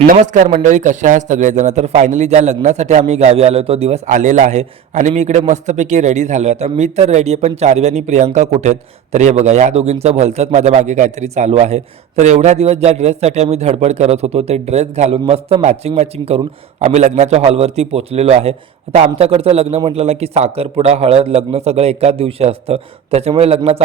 नमस्कार मंडळी, कशा आहात सगळेजण. तर फायनली ज्या लग्नासाठी आम्ही गावी आलो तो दिवस आलेला आहे आणि मी इकडे मस्तपैकी रेडी झालो आहे. आता मी तर रेडी आहे, पण चार्वी आणि प्रियंका कुठे आहेत? तर हे बघा, ह्या दोघींचं भलतंच माझ्या मागे काहीतरी चालू आहे. तर एवढ्या दिवस ज्या ड्रेससाठी आम्ही धडपड करत होतो ते ड्रेस घालून मस्त मॅचिंग मॅचिंग करून आम्ही लग्नाच्या हॉलवरती पोहोचलेलो आहे. आता आमच्याकडचं लग्न म्हटलं ना की साखरपुडा, हळद, लग्न सगळं एकाच दिवशी असतं. त्याच्यामुळे लग्नाचा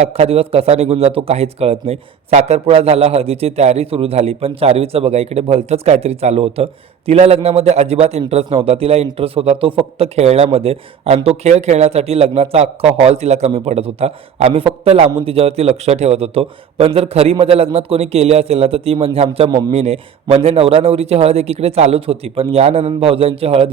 अख्खा दिवस कसा निघून जातो काहीच कळत नाही. साखरपुडा झाला, हळदीची तयारी सुरू झाली, पण चार्वीचं बघा इकडे भलतंच काहीतरी चालू होतं. तिला लग्नामध्ये अजिबात इंटरेस्ट नव्हता. तिला इंटरेस्ट होता तो फक्त खेळण्यामध्ये आणि तो खेळ खेळण्यासाठी लग्नाचा अख्खा हॉल तिला कमी पडत होता. आम्ही फक्त लांबून तिच्यावरती लक्ष ठेवत होतो. पण जर खरी मजा लग्नात कोणी केली असेल ना तर ती म्हणजे आमच्या मम्मीने. म्हणजे नवरा नवरीची हळद एकीकडे चालूच होती, पण या नणंद भावजांची हळद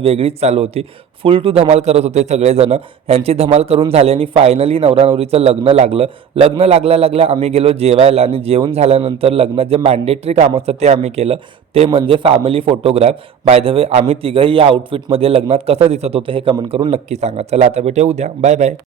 वेगळीच चालू होती. फुल टू धमाल करत होते सगळेजण. ह्यांची धमाल करून झाली आणि फायनली नवरा नवरीचं लग्न लागलं. लग्न लागल्या लागल्या आम्ही गेलो जेवायला आणि जेवून झाल्यानंतर लग्नात जे मॅन्डेटरी काम असतं ते आम्ही केलं. ते म्हणजे family photograph. By the way, आम्ही तिघंही या आउटफिटमध्ये लग्नात कसं दिसत होतं हे कमेंट करून नक्की सांगा. चला आता भेटूया उद्या. Bye bye.